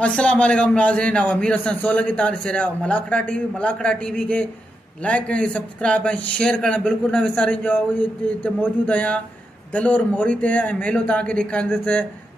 अस्सलाम वालेकुम नाज़रीन, अमीर हसन सोलंकी तार से मलाखड़ा टीवी के लाइक करें, सब्सक्राइब करें, शेयर करें बिल्कुल न विसारिजो। मौजूद आहियां दलोर मोहरी ते मेलो तव्हांखे ॾेखारींदुसि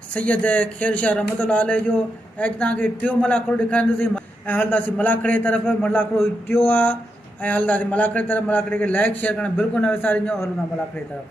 सैयद खेर शाह रहमतुल्लाह अलैह जो। अॼु तव्हांखे टियों मलाखड़ो ॾेखारींदुसि ऐं हलंदासीं मलाखड़े तरफ़। मलाखड़ो टियों आहे ऐं हलंदासीं मलाखड़े तरफ़। मलाखड़े के लाइक शेयर करें बिल्कुल न विसारिजो। हलंदा मलाखड़े तरफ़।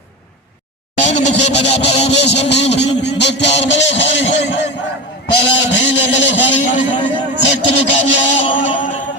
पहला भील मले खानी सख्त मुकाबला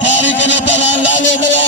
तारीख ने पहला लाले मिला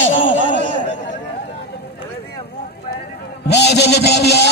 वाज मुकाबला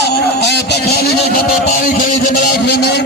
पखाली में कपे पानी खेली थे मलाखड़े में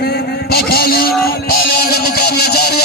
पखाली पहला का मुकाबला जारी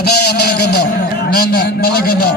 अदाया मलकंदा न मलकंदा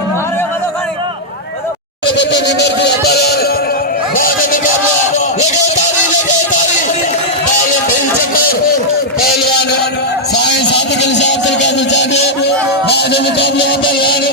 मुकाबला पहलवान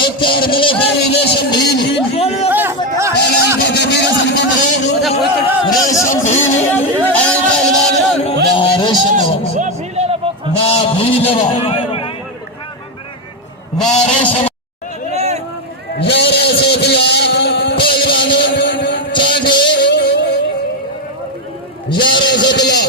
मुख्तार मले खानी रेशम भील पहलवान का कबीर रेशम भील आए पहलवान रेशम वाह भील वाह रेशम जोरे से दिया पहलवान चांदे यारों से दिया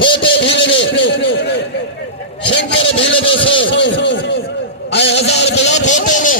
छोटे भील ने शंकर भील को से हजार बिला फोटे में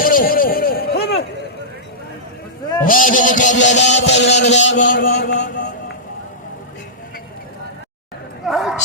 वाह जो मुकाबला वाह पहलवान वाह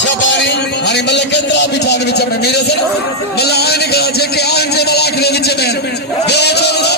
शबानी हनी मलकेंद्रा बिचार विच में मेरे से मल्ला आने का जेके आन जे मलाखड़े विच में देव चोला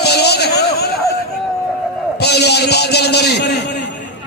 पहलवान बादल मरी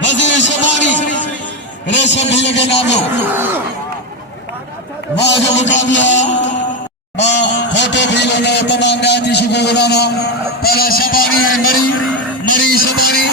वजीर शबानी रेशम भील के नाम वाह जो मुकाबला फोटो भी लेना तमाम न्यायाधीश को बुलाना पहला शबानी है मरी शबानी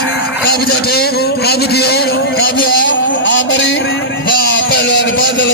कब जटे कब दियो कब आ मरी वाह पहलवान बादल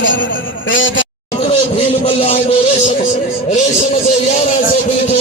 भील मल्ला है रेशम से 11 से भील को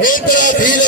हेतरा भील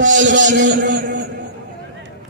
पहलवान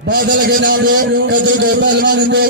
बादल के नाम दो कदर को पहलवान दो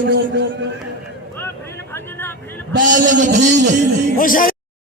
बालन भील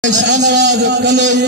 शाहनवाज कलोई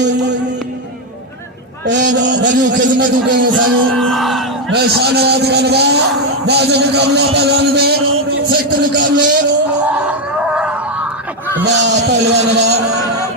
बनी खिदमत को सामू मैं शाहनवाज बनवा बाजू मुकाबला पहलवान में सख्त मुकाबले वाह पहलवान वाह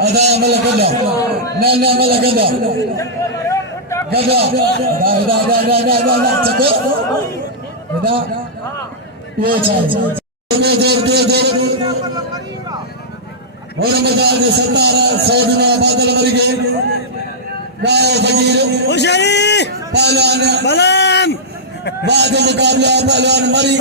अदा मलकदा नैना मलकदा गदा दा चको ये और मजार ने 17 दिनों बादल मर गए गाय फकीर पहलवान बाद मुकाबला पहलवान मरी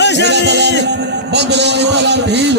पहलवान भील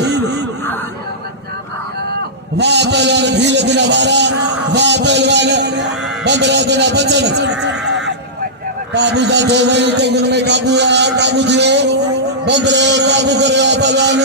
वाह पहलवान भील दिन 12 वाह पहलवान बंदरा दिन बचन काबू का दो वही जंगल में काबू दियो बंदरे काबू करे पहलवान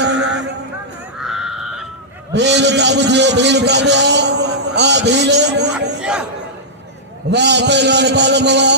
भील काबू दियो भील काबू आ भील वाह पहलवान पालम वाह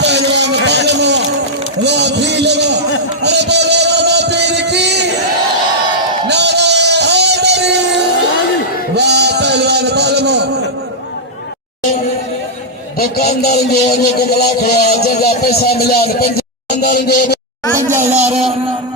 पहलवान पालम वाह भील अरे पहलवान पीर की पहलवान पालमो दुकानदार को मलाखड़ा जगह पैसा मिला दुकानदार को 5000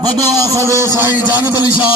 वडो आसलो साईं जानत अली शाह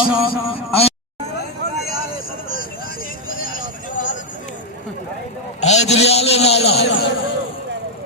हैदरी आले नाला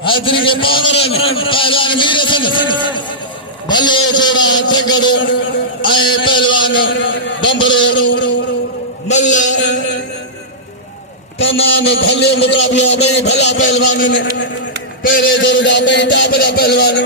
हैदरी के पावरन पहलवान मीर हसन भले जोड़ा तगड़ आए पहलवान बंबरो मल्ल तमाम भले मुकाबला में भला पहलवान ने पहले जोड़ा में ताबरा पहलवान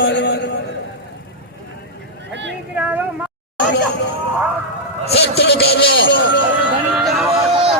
सख्त मुकाबला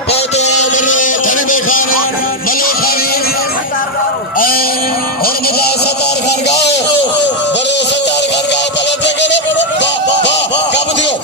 बहुत खरीदे खान मलो खानी और मजा सतार खान गाओ बड़े सतार खान गाओ पहले कब दियो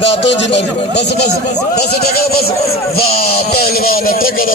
अदा तो जी मरी बस बस बस टकर बस वाह पहलवान टकर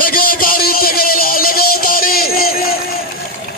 लगे तारी लगे तारी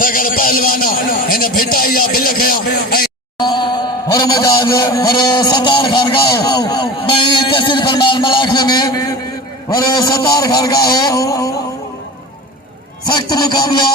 टकर पहलवाना इन भिटाइया बिल खया और मजाज और सतार खानगाह मैं तहसील फरमान मलाखले में और सतार खानगाह सख्त मुकाबला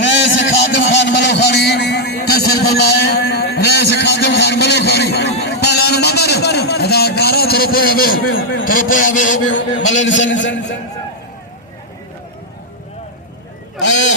रेस खादिम खान मलोखानी तहसील फरमाए रेस खादिम खान मलोखानी पहलवान मदर अदाकार थोड़ो पोया वे मलेसन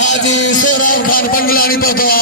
हाजी सोहराब खान बंगलानी पहुंचा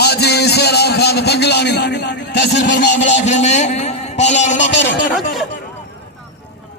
हाजी सोहराब खान बंगलानी तहसील फरमान मलाखले में पहलवान मदर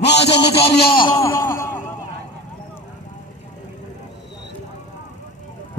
वहां जो मुकाबला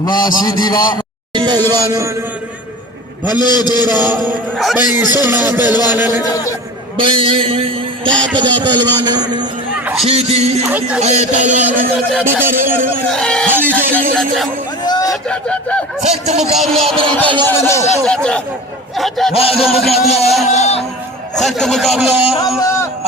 वाशी दीवा पहलवान भलो जोड़ा भाई सोना पहलवान भाई टाप दा पहलवान शीदी आए पहलवान बदर हली जोड़ी सख्त मुकाबला पहलवान जो वहां जो मुकाबला सख्त मुकाबला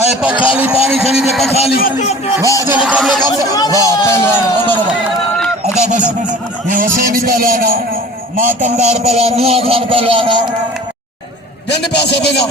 आए पखाली पानी खड़ी दे पखाली वहां जो मुकाबला वाह पहलवान बदर अदा बस ये हुसैनी पहलवाना मातमदार पहलवान नुआ खान पहलवाना जन पासे बिना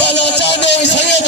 पहला चांदो सैयद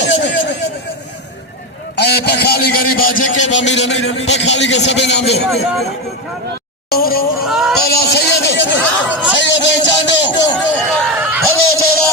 आए पखाली गरीबा जेके अमीर पखाली के सबे नाम दो पहला सैयद चांदो हेलो जोड़ा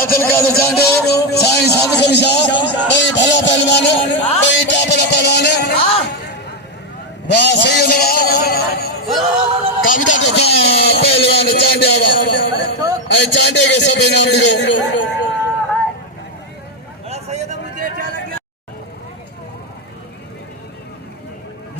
अब्दुल कादिर चांदो साईं सादिक अली शाह भाई भला पहलवान भाई टापला पहलवान वाह सैयद कविता तो पहलवान चांदे चांदे के सब इनाम दियो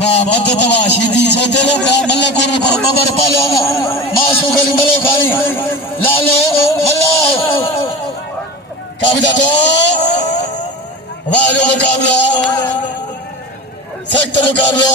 वाह मदद वाह शीदी सोते लोग मल्ले कोन पर मबर पहलवान माशूक अली मलोखानी लालो अल्लाह कविता तो वाह जो मुकाबला सख्त मुकाबला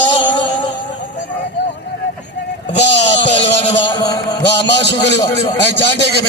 वाह पहलवान वाह माशूक अली वाह चांटे के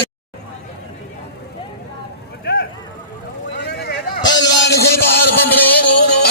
पहलवान गुलबहार बंबरो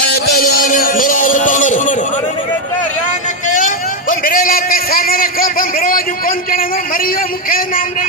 आए पहलवान मुराद पामर बंबरेला पे सामने रखो बंबरो जो कौन चढ़ा मरियो मुखे नाम रे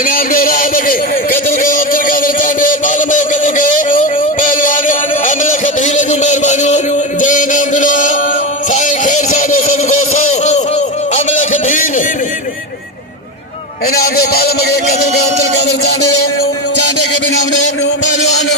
इनाम दे रहा है देखे कदर के अब्दुल कादिर चांटे बाल में कदर के पहलवान अमल खबीले जो मेहरबानी जो इनाम दिला साईं खैर साहब सब को सो इनाम के बाल में कदर का अब्दुल कादिर चांटे के भी नाम दे पहलवान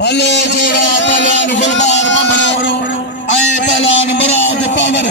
भलो जोड़ा पहलवान गुलबार पमरो आए पहलवान मुराद पावर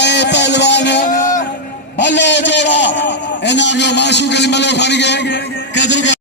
आए पहलवान भलो जोड़ा इनाम जो माशूक अली मलोखानी के कदर का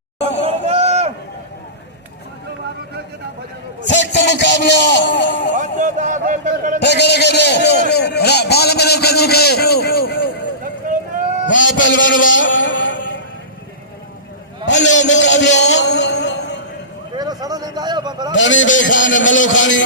सख्त मुकाबला बाल में कदर के वहां पहलवान भलो मुकाबला धनी बे खान मलोखानी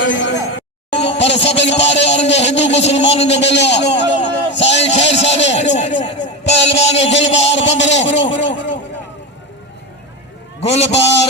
पर सब इन पारे वारनि जो हिंदू मुसलमाननि जो मिलियो साईं खैर साहब पहलवान गुलबार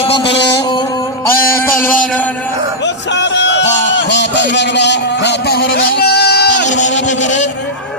बंबरो ऐं पहलवान वाह पहलवान वाह पावर वाला पे करे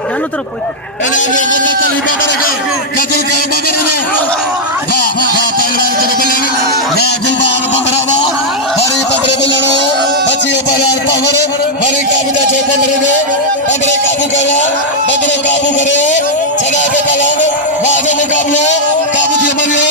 जानो तरफ कोई इन्हें जो गन्नत अली बाबर के कदर के बाबर ने वाह पहलवान तो बिलन वाह गुलबार बंबरा वाह हरी बंबरे बिलन बचियो पहलवान पावर हरी काबिदा जो बंबरे ने बंबरे काबू करा बंबरे काबू करे छड़ा पे पहलवान वाह जो मुकाबला काबू दिए मरियो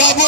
काबू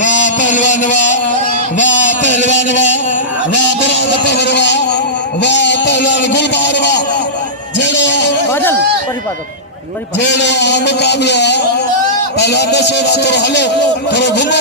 वाह पहलवान वाह पहलवान वाह बराद पावर वाह पहलवान गुलबार वाह जेड़ो मुकाबला पहलवान दसो तो हलो थोड़ो घूमो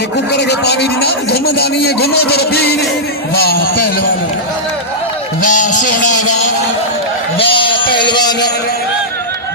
ये कुकर के पानी दी ना घूमदा नहीं है घूमो तो पी वाह पहलवान वाह सोना वाह पहलवान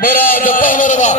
बराद पावर वाह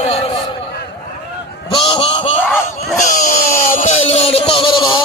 पहलवान पावर वाह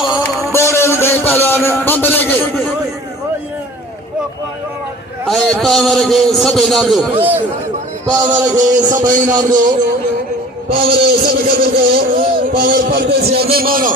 बोले पहलवान बंबरे के पावर के सब इनाम दो पावर के सब इनाम दो पावर सब कदर को पावर परदेसी मेहमानो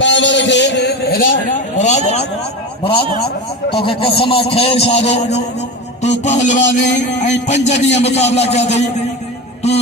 पावर के है ना मुराद मुराद तो के कसम खैर शादो तू पहलवानी ऐं 5 ॾींहं मुक़ाबला कया अथई तू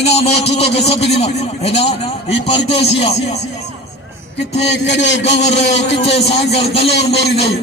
इनाम वठि तो के सभु ॾींहं है ना ही परदेसी आहे किथे कॾहिं गंवर रहियो किथे सांगर दलोर मोरी नहीं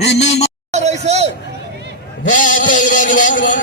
ही मेहमान वाह पहलवान वाह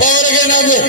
पावर के इनाम दो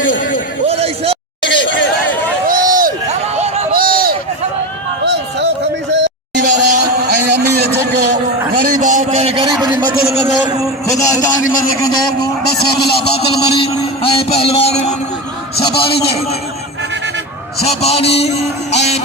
गरीब गरीब की मदद कदो खुदा तानी मदद कदो बस बिला बादल मरी पहलवान शबानी दे शबानी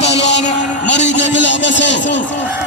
पहलवान मरी दे बिला बस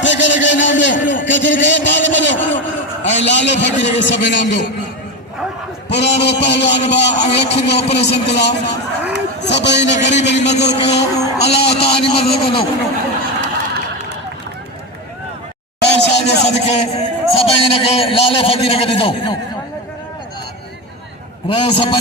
तेरे के नाम दो कदर के बाल बनो लाल फकीर के सब नाम दो पुरानो पहलवान बा अखिन ऑपरेशन करा सब इन गरीब की मदद करो अल्लाह तानी मदद करो शादी सदके सब इनके लाले फकीर के दो रे सब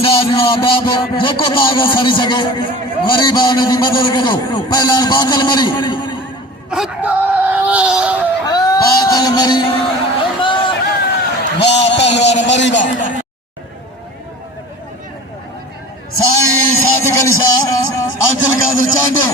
बाब जेको ताग सरी सके गरीब आने की मदद करो पहला बादल मरी वाह पहलवान मरी वाह साईं सादिक अली शाह अब्दुल कादिर चांडो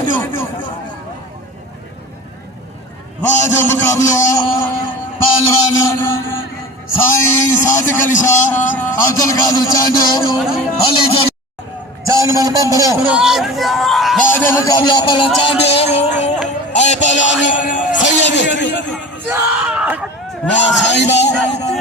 वाह जो मुकाबला पहलवान साईं सादिक अली शाह अब्दुल कादिर चांडो अली जानवर बंबरो वाह जो मुकाबला पहलवान चांडो पहलवान सैयद वाह साईं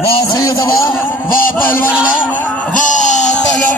वाह सैयद वाह पहलवान वाह पहलवान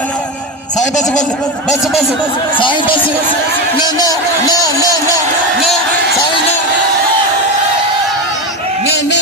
साईं बस बस बस बस साईं बस ना ना ना ना ना ना साईं ना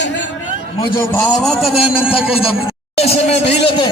मुझे भावा तदे में तक दम देश में भी लेते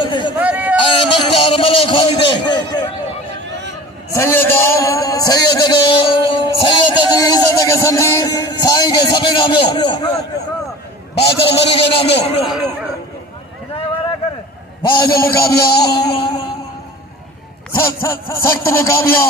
मुख्तार मलो खानी दे सैयद जी इज्जत के समझी साईं के सभी नाम दो बादल मरी के नाम दो वाह जो मुकाबला सख्त मुकाबला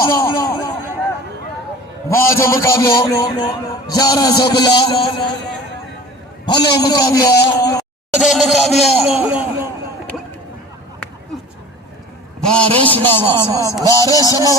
वाह जो मुकाबला 1100 बिला भलो मुकाबला जो मुकाबला वाह रेशमा वाह रेशमा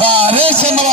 वाह रेशमा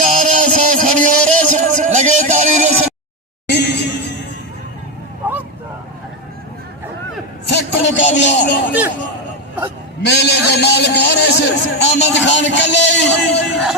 1100 खड़ियो रेशम लगे ताली रेशम सख्त मुकाबला मेले जो मालिक अहमद खान कलई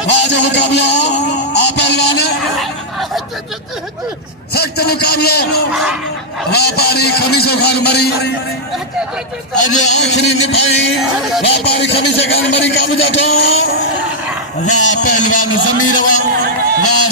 वाह जो मुकाबला आप पहलवान सख्त मुकाबला व्यापारी खमीसो खान मरी अज आखिरी निभाई व्यापारी खमीसो खान मरी का बुझा तो वाह पहलवान जमीर वाह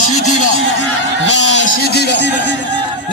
सीधी वाह सीधी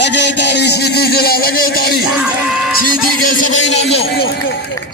लगे तारी सीधी जरा लगे तारी सीधी के सबई नाम दो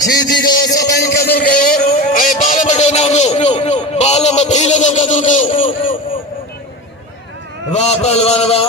सीधी के सबई कदर के बाल बड़े नाम दो बाल में भील दो कदर के वाह पहलवान वाह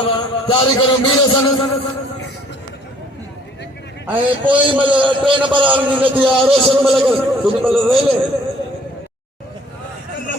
तारी करो मीर सन पोई मल ट्रेन पर आने नथी रोशन मल तुम मल रेले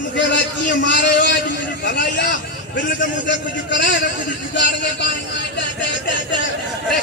मुझे राती मारे आज मुझे भलाया फिर तो मुझे कुछ कराए ना कुछ जुगाड़ में पानी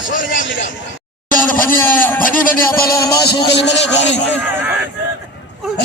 सोरिया मिला भनी बनी पहलवान माशू गली मले खानी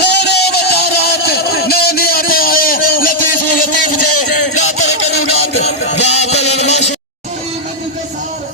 रे बता रात नौनी आते आए लतीफ जे गापर करू गात वाह पहलवान माशू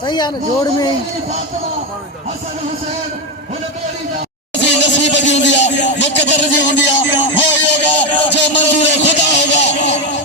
सही है ना जोड़ में नसीब जी हुंदिया मुकद्दर जी हुंदिया वो होगा जो मंजूर खुदा होगा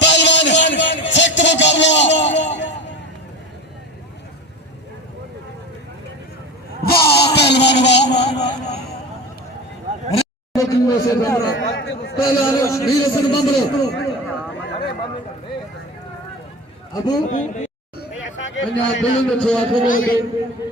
पहलवान सख्त मुकाबला वाह पहलवान वाह पहलवान वीर सिंह बंबरो अबू अन्या बिलिंग छो आखो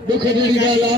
दुख दी गाला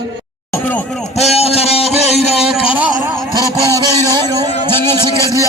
पोया करो बेही रहो खाना थोरो पोया बेही रहो जनरल सेक्रेटरी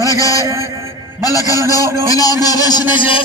उनके मलक दो इनाम दो रेशमे जे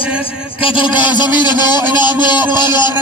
कदर का जमीर दो इनाम दो पहलवान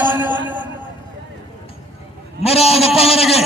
मुराद पवर के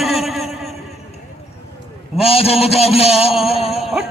वाह जो मुकाबला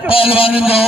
पहलवान दो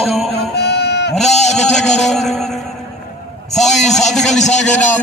राय बिठकर साईं सादिक अली शाह के नाम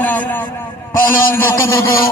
पहलवान को कदर करो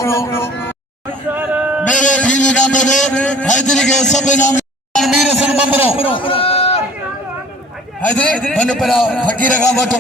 मेरे फील नाम दे हैदरी के सब नाम मीर सन बंबरो हैदरी बन पड़ा फकीर का मतो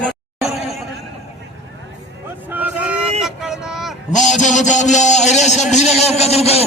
वाह जो मुकाबला इरे सब भी लगे कदर करो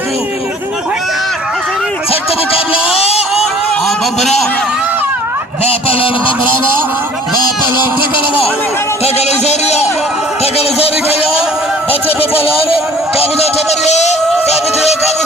सख्त मुकाबला हां बंबरा वाह पहलवान बंबरावा वाह पहलवान तगल जोरी कया बच्चे पे पहलवान काबू ठमरियो काबू दियो काबू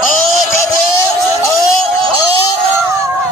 आ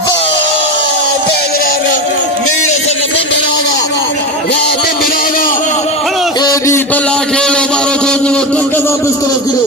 वाह पहलवान मीर सन बंबरावा वाह बंबरावा एडी बल्ला खेलो मारो जो मिलो टंका वापस करो गिरो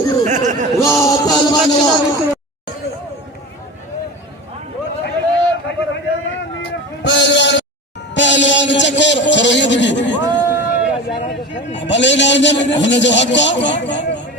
वाह पहलवान पहलवान चकोर खरोही दिखी भले नाजन हुन जो हक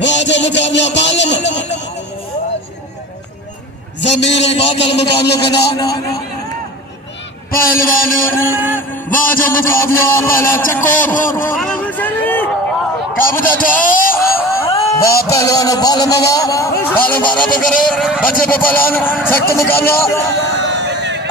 वाह जो मुकाबला पालम जमीर बादल मुकाबलो कदा पहलवान वाह जो मुकाबला पहला चकोर काबूदा था वाह पहलवान पालम बारह करे बच्चे पे पहलवान सख्त मुकाबला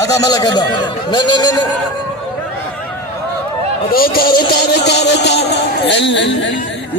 अदा मलक अदा नहीं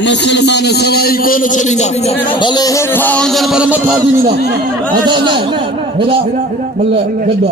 मुसलमान सवाई कौन चलेगा भले हो खाओ पर मत दीना अदा ना मेरा मल्ल गद्दा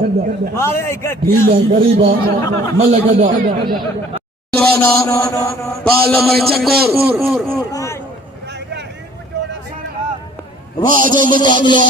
ढीला गरीबा मल्ल गद्दा पहलवाना पालम चकोर वाह जो मुकाबला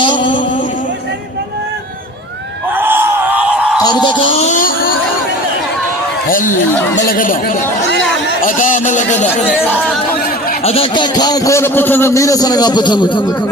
अब तक मलकदा अदा मलकदा अदा का खा कोन पुछन मीर सन का पुछन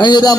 ऐदा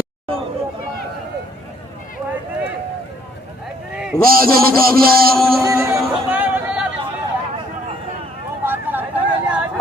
वाह जो मुकाबला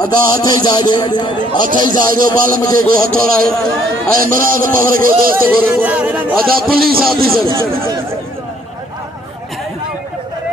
अदा हथे जादे बालम के गो हथोड़ा है ऐ मराद पवर के दोस्त गुरु अदा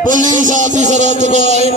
पुलिस ऑफिसर हथ को आए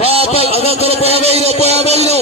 वापस अदा करो पोया लो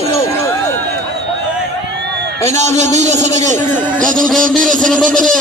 इनाम में मीर सन के कदर को मीर सन बंबरे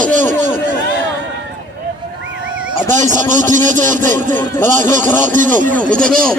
अदा ही सब थी ने जोड़ते बलाखलो खराब थी नो इते बेओ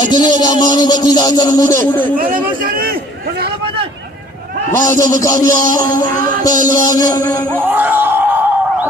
अजरे रामानु बती जाचन मुडे वाह जो मुकाबला पहलवान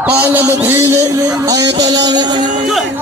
पालम धील पहलवान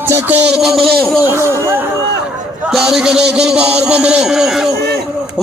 चकोर बंबरो तैयारी करो गुलबार बंबरो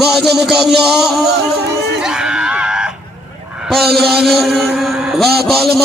वाह जो मुकाबला पहलवान वाह पालम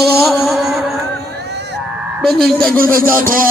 में जाठो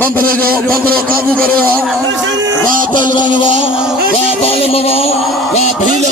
बंबरे जो बंबरो काबू करो वाह पहलवान वाह पालम वाह भील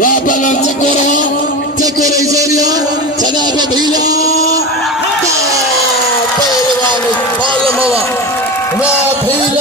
वाह पहलवान चकोर जोरिया चना पे भीला पहलवान पालम वाह भील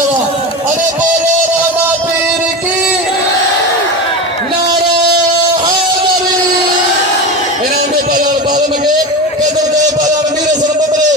अरे बोलो रामा पीर की नारा हैदरी इनाम पहलवान पालम के कदर के पहलवान मीर सन बंबरे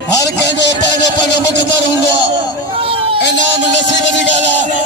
हर कंहिंजो पंहिंजो मुक़दर हूंदो आहे इनाम नसीब जी ॻाल्हि आहे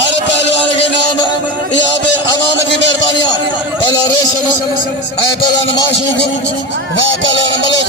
हर पहलवान के नाम इहा बि अवाम की मेहरबानी आहे पहलवान रेशम ऐं पहलवान माशूक वाह पहलवान मलो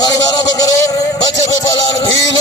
खरीदा रब करे बच्चे पे पहलवान भील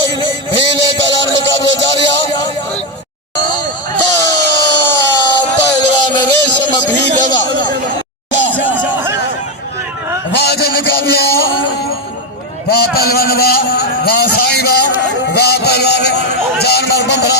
पहलवान मुकाबलो जारी आहे पहलवान रेशम भील वाह जो मुकाबला वाह पहलवान वाह साईं वाह पहलवान जानवर बंबरा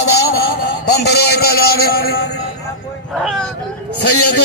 बंबरो पहलवान सैयद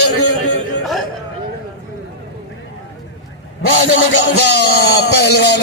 वाह जो मुकाबला पहलवान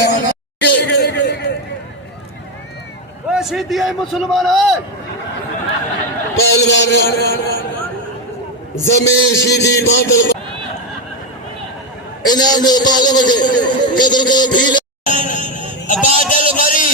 मुसलमान पहलवान जमीर शीदी बादल इनाम दो तालिब के कदर के भील बादल मरी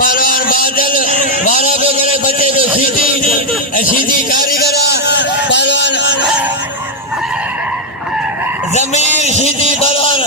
पहलवान बादल वारा को करे बच्चे को सीधी कारीगरा पहलवान जमीर सीधी पहलवान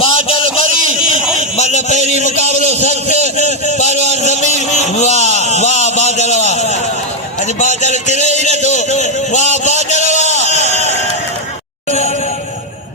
बादल मरी मतलब पहली मुकाबलो सख्त पहलवान जमीर वाह वाह बादल वाह अज बादल तिले ही न तो वाह बादल वाह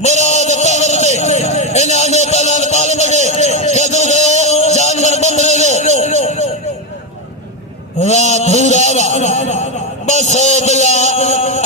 मुराद पावर के इनाम दो पहलवान तालिब के कदर के जानवर बंदरे जो वाह पूरा वाह बसो बिला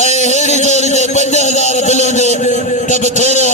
ऐ हेड़ी जोड़ी दे 5000 बिलों दे तब थोड़ो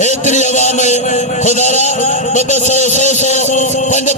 हेतरी हवा में खुदारा 200 100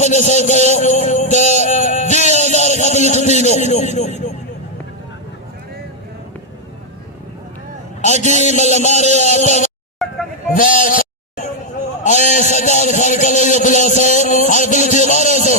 500 कयो त 20000 का बिल छुटीनो अगी मल मारे वाह ऐ सजाद खान कलो ये बिलासो हर बिल जी 1200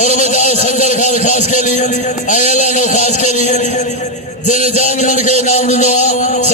और बजाय संजर खान खास के लिए ऐलानो खास के लिए जिन जान मन के नाम दिनो 100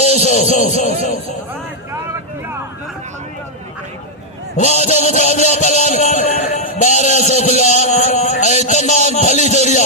वाह जो मुकाबला पहलवान 1200 बिला ऐ तमाम भली जोड़िया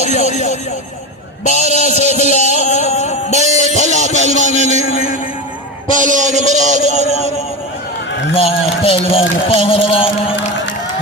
1200 बिला भाई भला पहलवान ने पहलवान मुराद वाह पहलवान पावरवा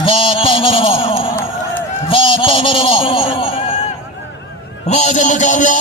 वाह पावरवा वाह पावरवा वाह जो मुकाबला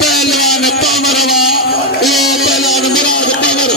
पहलवान पावरवा ये पहलवान मुराद पावर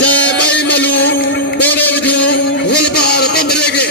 जय भाई मलू दोरे जो गुलबार बंदरे के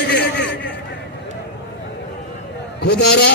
खुदारा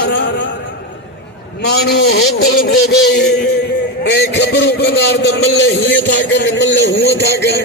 मानो होटल दे गई ऐ खबरों कदार द मल्ले हिए था कर मल्ले हुआ था कर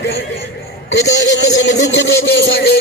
खुदा के कसम दुख को दे सके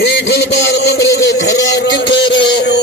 ही गुलबार बंदरे जो घरा किथे रहो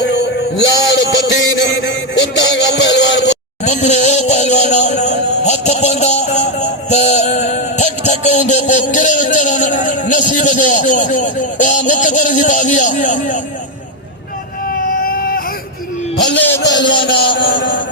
लाड़ बदीन उता का पहलवान बंदरे ओ पहलवाना हाथ पंदा त ठक ठक उंदे को किरे चढ़न नसीब जो आ मुकदर जी बादिया भलो पहलवाना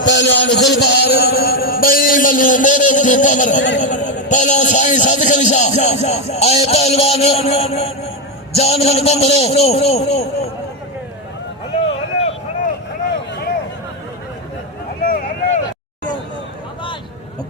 पहलवान गुलबार बई मलू मोरे जो कमर पहला साईं सादिक अली शाह आए पहलवान जानवर बंदरो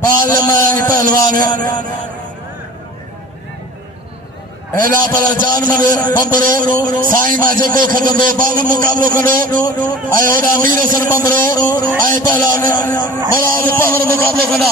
बाल में पहलवान एला पर जानवर बंबरो साईं मां जेको खटंदो बाल मुकाबलो कंदो ऐं ओॾा मीर सन बंबरो ऐं पहलवान मुराद पावर मुकाबलो कंदा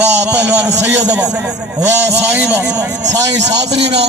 वाह पहलवान सैयद वाह साईं सादरीना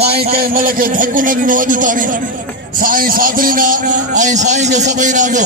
साईं कंहिं महिल खे धकु न ॾिनो अॼु ताईं साईं सादरीना ऐं साईं खे सभई नाम जो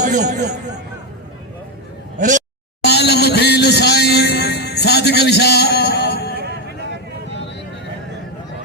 आलम भील साईं सादिक अली शाह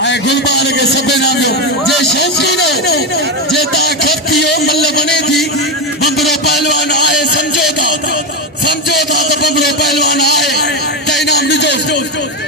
ऐं गुलबार के सभे नाम जो जे शौकीन जे ता खतियो मल बने थी बंदरो पहलवान आए समझो था तो बंदरो पहलवान आए तई नाम दिजो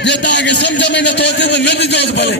जे ता के समझ में न तो अचे न दिजो भले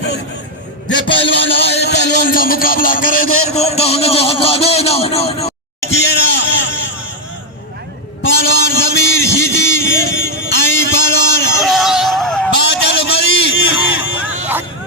जे पहलवान आए पहलवान सा मुकाबला करे दो तो हुन जो हक दो नाम पहलवान जमीर सीधी आई पहलवान बादल मरी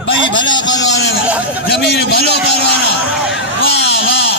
भाई भला पहलवान जमीर भलो पहलवान वाह वाह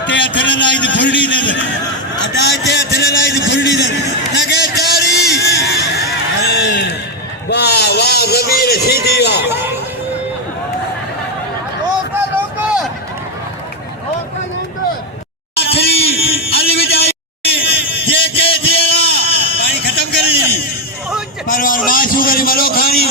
इते अथन लाई फुलड़ी दे अदा इते अथन लाई फुलड़ी दे लगे तारी वाह वाह जमीर सीधी वाह आखिरी अलविदाई जेके जेला भाई खत्म कर दी पहलवान माशूगरी मलोखानी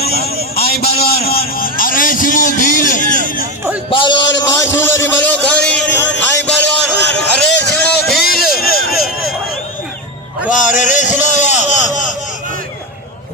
आई पहलवान अरे शिमू भील पहलवान माशूगरी मलोखानी आई पहलवान अरे शिमू भील वाह रे रेशमा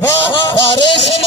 वाह रेशम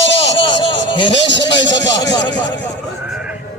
ये रेशम है सपा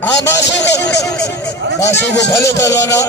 हाँ माशूक भले पहलवाना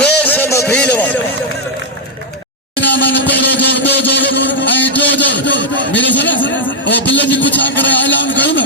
रेशम भील मेरे साला बिल्ला जी कुछ आकर ऐलान करो ना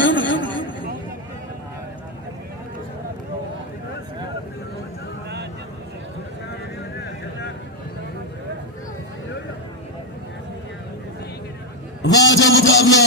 वाह जो मुकाबला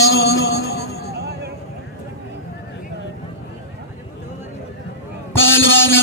पहलवान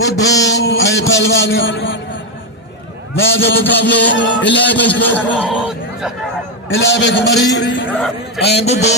बुद्धू ऐं पहलवान वाह जो मुकाबलो इलाही मरी ऐं बुद्धू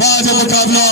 वाह जो मुकाबलो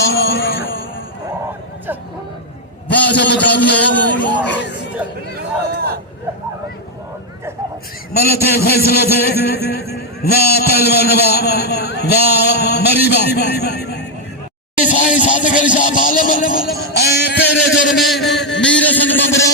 मतलब थे फैसलो थे वाह पहलवान वाह मरी वाह साईं सादिक अली शाह बालम ऐं पहिरें जोड़ में मीर हसन बबरो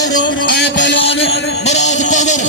ऐं पहलवान मुराद पवर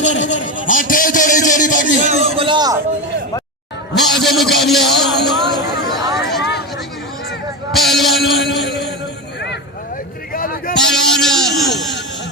हाँ टे जोड़ी बाक़ी वाह जो मुकाबलो पहलवान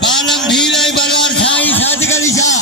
बालम भील ऐं पहलवान साईं सादिक अली शाह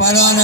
पहलवान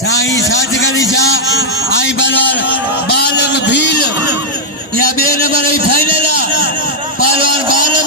साईं सादिक अली शाह आई पहलवान बालम भील या बे नंबर आई फाइनल पहलवान बालम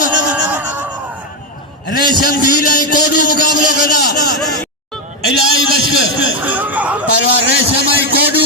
रेशम भील आई कोडू मुकाबलो कदा इलाही मश्क पहलवान रेशम आई कोडू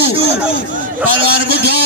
पहलवान बुढ़ो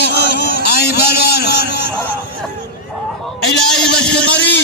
आई पहलवान इलाही मश्क मरी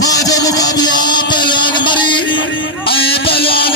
वाह मुकाबला पहलवान मरी ऐं पहलवान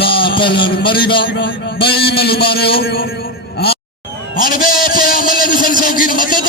वाह पहलवान मरी वाह बई मल मारियो हाणे वे पोयां मल ॾिसण शौक़ीन मदद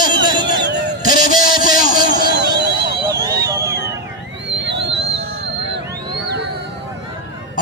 थोरो वे पोयां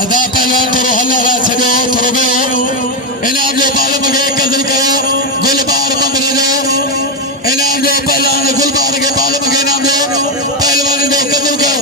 अदा पहलवान थोरो हल हला छॾियो थोरो वियो इनाम जो बालम खे कज़ल कयो गुलबार बंबरे जो इनाम जो पहलवान गुलबार खे बालम खे इनाम ॾियो पहलवान जो कज़ल कयो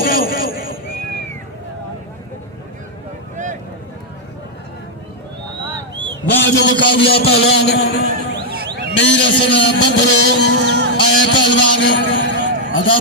वाह जो मुकाबला पहलवान मीर हसन बंबरो ऐं पहलवान अदा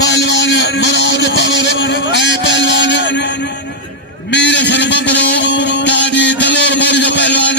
पहलवान मुराद पवर ऐं पहलवान मीर हसन बंबरो ताजी दलोर मोरी जो पहलवान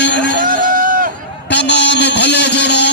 तमाम भलो जोड़ा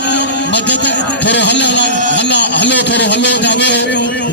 मदद थोरो हलो थोरो हलो जावे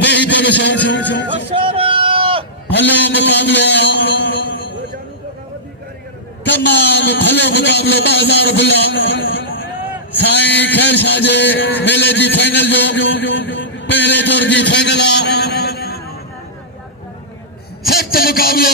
वेही तो ॾिसो भलो मुकाबलो तमाम भलो मुकाबलो 2000 बुला साईं खैर शाह जे मेले जी फाइनल जो पहिरें दौर जी फाइनल सख्त मुकाबलो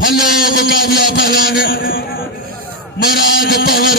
भलो मुकाबला पहलवान मुराद पवर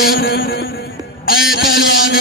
ऐं पहलवान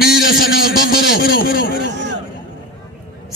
मीर हसन बंबरो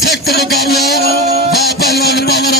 सख्त मुकाबलो वाह पहलवान पवर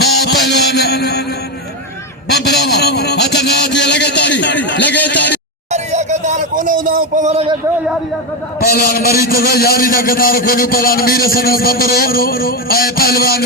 वाह पहलवान बंबरो हथ नाथ लगे ताड़ी पहलवान मरी तो यारी जा कदार कोनी पहलवान मीर हसन बंबरो ऐं पहलवान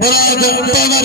मुराद पवर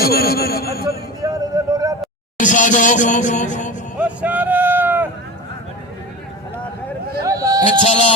इंशाल्लाह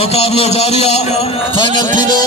मुकाबलो जारी आहे फाइनल थींदो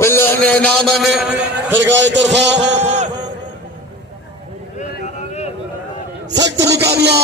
बिल इनाम दरगाह तरफा सख्त मुकाबला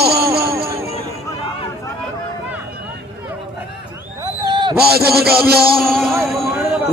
वाद मुकाबला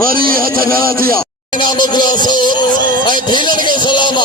वरी हथ खड़ा थिया इनाम ग्लासो ऐं भीलनि खे सलाम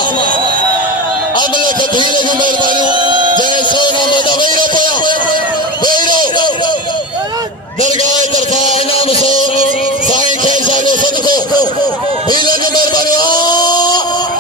अमल खे भील जूं महिरबानियूं जय सोना मदा वेही रहो दरगाह तरफा इनाम सो साईं खैर शाह जो सदको भीलनि जूं महिरबानियूं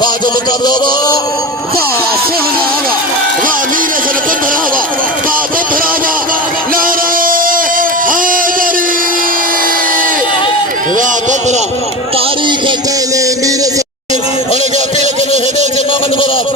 वाद मुकाबलो वाह सोना वाह मीर हसन बंबरा वाह बंबरा नारे हैदरी वाह बंबरा तारीख कहले मीर उनके अपील करो हेदे से मोहम्मद मुराद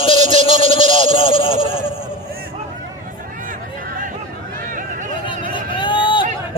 अंदर से मोहम्मद मुराद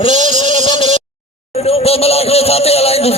रोश बंबरे वो मलाक रे साथे हलाइंदु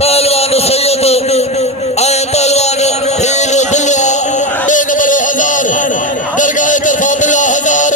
पहलवान सैयद आए पहलवान हीर बिल्ला 2 नंबर 1000 दरगाह तरफा बिल्ला 1000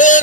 2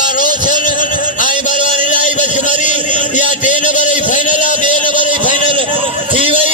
पहलवान रोशन आई पहलवान इलाही बशमरी या 2 नंबर ही फाइनल आ 2 नंबर ही फाइनल थी वई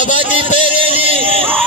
अब बाकी पेरे जी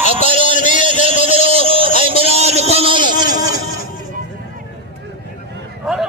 अब पहलवान मीर से बबरो आई मुराद पवन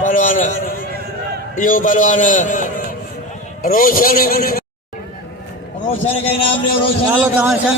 पहलवान यो पहलवान रोशन रोशन के नाम ले रोशन नालो कहाँ से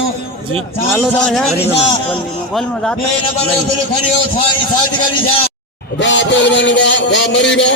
जी नालो कहाँ है मोबाइल में जाता ये नंबर बिल खड़ी हो साइड का निशा वाह पहलवान वाह मरी वाह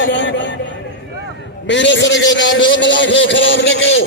मेरे सर के नाम दो मलाख हो खराब न कयो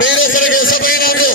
मेरे सर के सभी नाम दो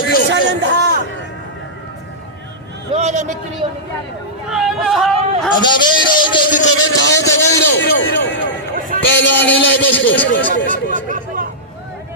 अदा वेरो तो बिको बैठा हो तो वेरो पहलवान इलाही बस को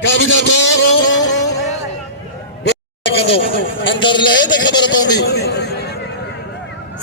काबिजा तो कदो अंदर ले तो खबर पौंदी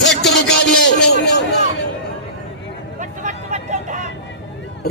सख्त मुकाबलो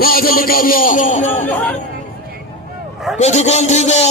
राज मुकाबलो कुछ कौन थी दो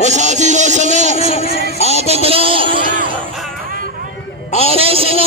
वसाती रोशन आप बड़ा आ रोशन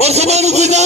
मुसलमान खुदा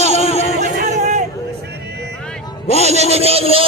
राज मुकाबलो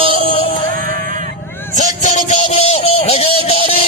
सख्त मुकाबलो लगे तारी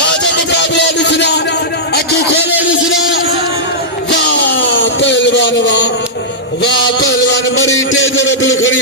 राज मुकाबला दिसना अखू खोले दिसना वाह पहलवान मरी तेज बिल खड़ी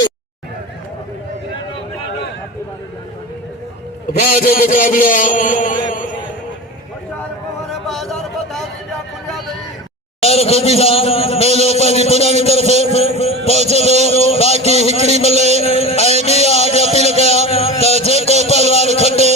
राज मुकाबला खूबी सा मेलो पंहिंजी पुरानी तरफ़ पहुचे थो बाक़ी हिकिड़ी मले ऐं ॿी आगे अपील कया त जेको पहलवान खटे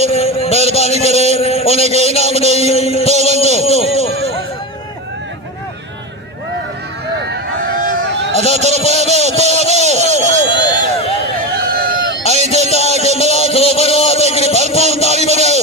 महिरबानी करे उनखे इनाम ॾेई पोइ वञो अदा थोरो पोइ ऐं जो तव्हांखे मलाख वञो आहे त हिकिड़ी भरपूर ताड़ी वॼायो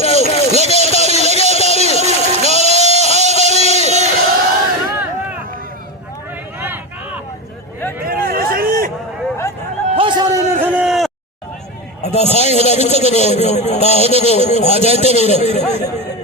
लॻे ताड़ी अदा साईं होदा विच ते वेहो ता होदे को आ जाते वेहो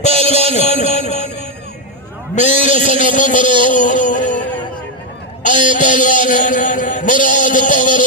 पहलवान मेरे सने बंबरो ऐ पहलवान मुराद पवर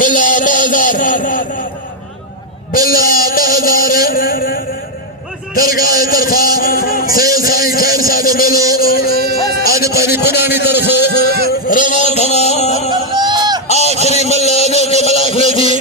बिला बाजार दरगाह तरफा से साईं खैर साहब मेलो आज पंहिंजी पुरानी तरफ रवा थमा आखिरी मल्ले के मलाखले जी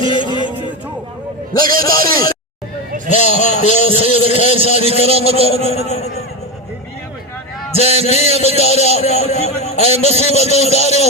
लगे तारी वाह ये सैयद खैर शाह जी करामत जै मींह बिचारा ऐ मुसीबत उतारियो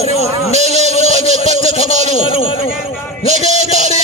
मेले में पंज थमालू लगे तारी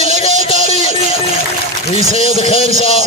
ये सैयद खैर शाह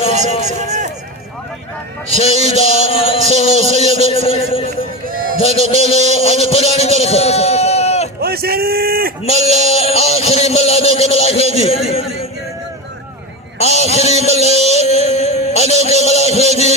शहीदा सोनो सैयद जग मेलो अज पुरानी तरफ मल आखिरी मल्ला के मलाखले जी आखिरी मल्ले अनोखे मलाखले जी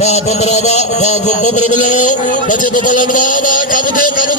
वाह बबरा वाह बबरे मिलनो बचे बबलन वाह काबू दियो काबू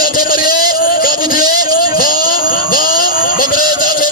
जा तो मरियो काबू दियो वाह बबरे जा तो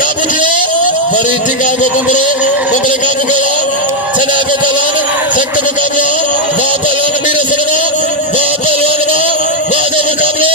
काबू दियो बड़ी टिका को बबरे काबू करा चला को पहलवान सख्त मुकाबला वाह पहलवान मीर सरवा वाह पहलवान वाह जो मुकाबले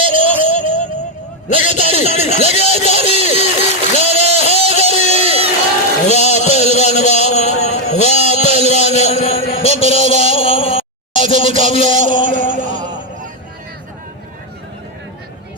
लगे ताड़ी नारे हैदरी वाह पहलवान बबरा वाह जो मुकाबला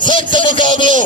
सख्त मुकाबलो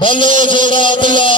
भलो जोड़ा बिला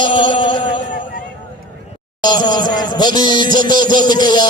वॾी जदोजहद कया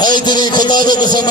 हैदरी खुदा जो कसम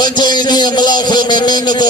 5 ॾींहं मलाखरे में महिनत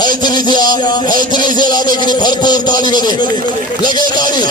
हैदरी जे लाइ हिकिड़ी भरपूर ताड़ी वॼे लगे ताड़ी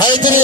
हैदरी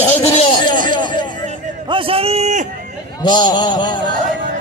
वाह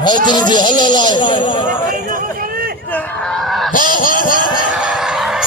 हैदरी जी हल लाइ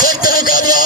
सख्त मुकाबला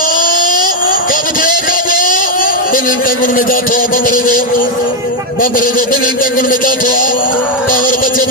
बिन्हीं टंगुन में जातो बबरे जो बिन्हीं टंगुन में जातो पावर बचे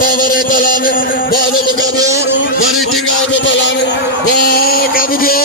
पावर पहलान वाह मुकाबलो वरी टिंगा पहलान वाह काबू दियो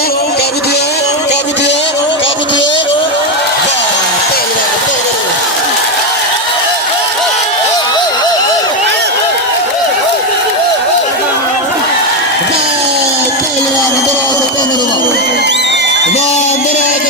वाह मुराद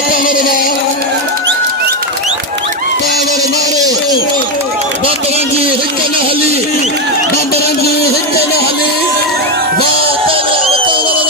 पवर मारे बंबरन जी हिक न हली बंबरन जी हिक न हली वाह पवर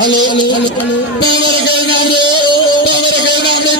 हेलो पवर के नाम रे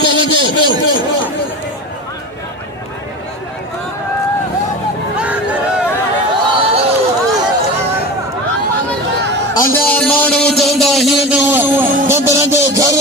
पवन अञा माण्हू चवंदा हीअं न बंबरन जो घर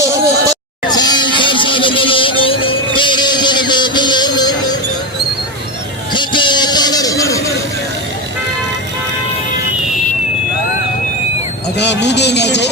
अदा मुझे ना चो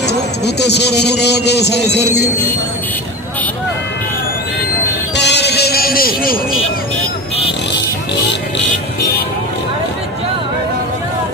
उते सोरे न कयो के साईं सरनी पार के नाम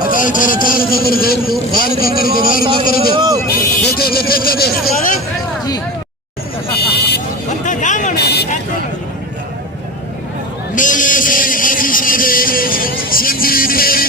अदा चरे तार के पर दे बार के कर दे बेटे दे जी बंदा जानो ने मेले से हाजी साहब सिंधी तेरी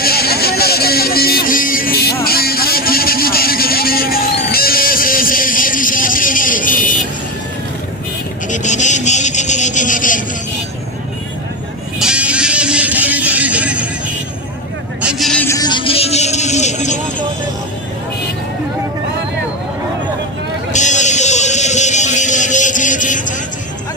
दी बाबा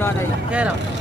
मालिक के रहते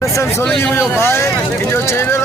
मगर सोलही मुझो भाई जो चैनल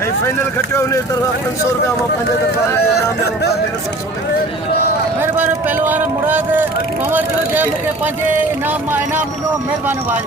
है फाइनल खटियो उन तरफ 500 रुपया में पंजे दफा इनाम मेहरबानी पहलवान मुराद पवर जो जे मुके पंजे इनाम ॾिनो महिरबानी भाई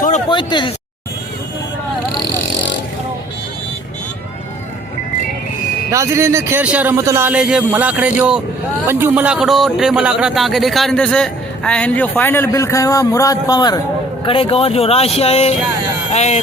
थोड़ा पोइते नाज़रीन ख़ैर शाह रहमतुल्लाह अलैह जे मलाखड़े जो पंजू मलाखड़ो 3 मलाखड़ा तव्हांखे ॾेखारींदुसि ऐं हिन जो फाइनल बिल खयो आहे मुराद पवर कड़े गंवर जो राशि आहे ऐं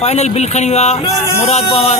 फाइनल बिल खणी वियो आहे मुराद पवर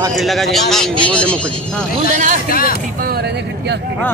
आखिरी लगा जे मुंडे मुक हां मुंडे ना आखिरी पावर है घटिया हां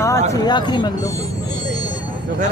आखिरी मिल लो तो फिर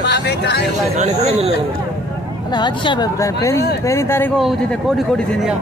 अरे हाजी साहब ॿुधाए पहिरीं तारीख़ हुजे त कोडी थींदी आहे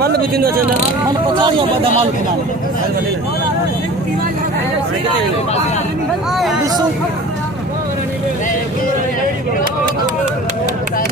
मन बि थींदो अचे मन 50 या ॿ माल थींदा ॾिसो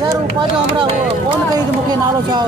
यार पाजो हमरा फोन कई तो मुके नालो छा हो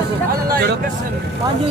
पांजो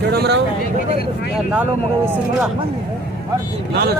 केड़ो हमरा यार नालो मुके सिंगला नालो